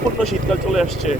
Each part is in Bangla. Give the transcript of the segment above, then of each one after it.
সম্পূর্ণ শীতকাল চলে আসছে।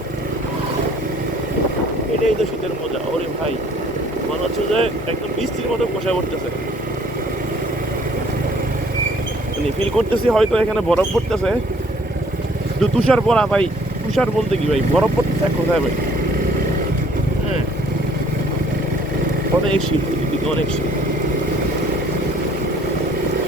এটাই তো শীতের মজা। ওরে ভাই, মনে হচ্ছে যে একদম বৃষ্টির মতো বসে পড়তেছে। ফিল করতেছি হয়তো এখানে বরফ পড়তেছে। তুষার পড়া ভাই, তুষার বলতে কি ভাই, বরফ পড়তেছে এক কোথায় ভাই। হ্যাঁ, অনেক শীত, এদিকে অনেক শীত।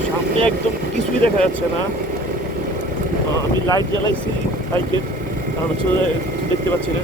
সামনে একদম কিছুই দেখা যাচ্ছে না। আমি লাইট জ্বালাইছি বাইকের, কারণ হচ্ছে কিছু দেখতে পাচ্ছি না।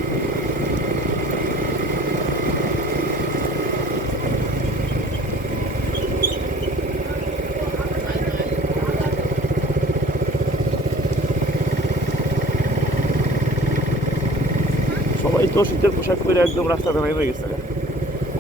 সবাই তো শীতের পোশাক পরে একদম রাস্তাতে নেমে গেছে।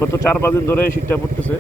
গত 4-5 দিন ধরে শীতটা পড়তেছে।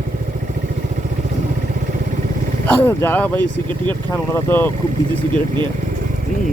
যারা ভাই সিগারেট টিকেট খান ওনারা তো খুব বিজি সিগারেট নিয়ে,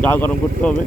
গা গরম করতে হবে।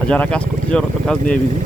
আর যারা কাজ করতে যায় ওরা তো কাজ নিয়ে বিজি।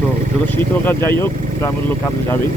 তো যত শীত হোক আর যাই হোক, গ্রামের লোক কাজে যাবেই।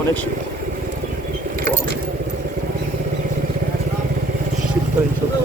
অনেক শীত, শীতকালীন সত্যি।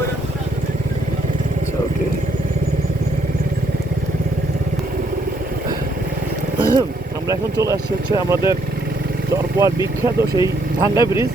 আচ্ছা, ওকে। আমরা এখন চলে আসছি হচ্ছে আমাদের চরপোয়ার বিখ্যাত সেই ভাঙ্গা ব্রিজ।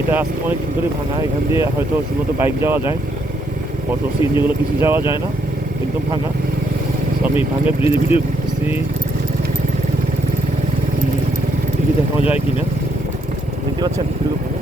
এটা আজকে অনেকদিন ধরে ভাঙা। এখান দিয়ে হয়তো শুধুমাত্র বাইক যাওয়া যায়, অটো সিএনজিগুলো কিছু যাওয়া যায় না, একদম ভাঙা। তো আমি ভাঙ্গা ব্রিজে ভিডিও করতেছি, দেখি দেখানো যায় কিনা। দেখতে পাচ্ছেন কিরকম ভাঙা।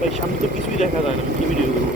ভাই সামনে তো কিছুই দেখা যায় না, আমি কি ভিডিও করবো?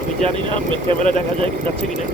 আমি জানি না ক্যামেরা দেখা যায় যাচ্ছে কিনা।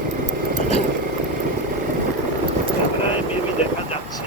ক্যামেরায় মেবি দেখা যাচ্ছে,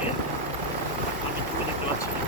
আমি তুমি দেখতে পাচ্ছি না।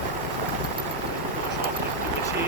সব একটু বেশি।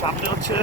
সামনে হচ্ছে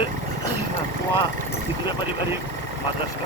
পোয়া সিদ্দিকা পারিবারিক মাদ্রাসা।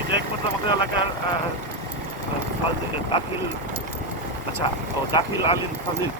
এটা একমাত্র আমাদের এলাকার দাখিল, আচ্ছা ও দাখিল আলিম ফাজিল,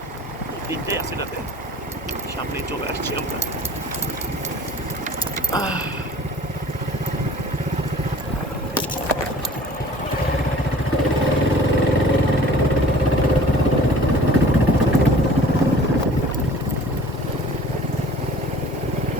তিনটাই আছে এটাতে। সামনেই চলে আসছি আমরা।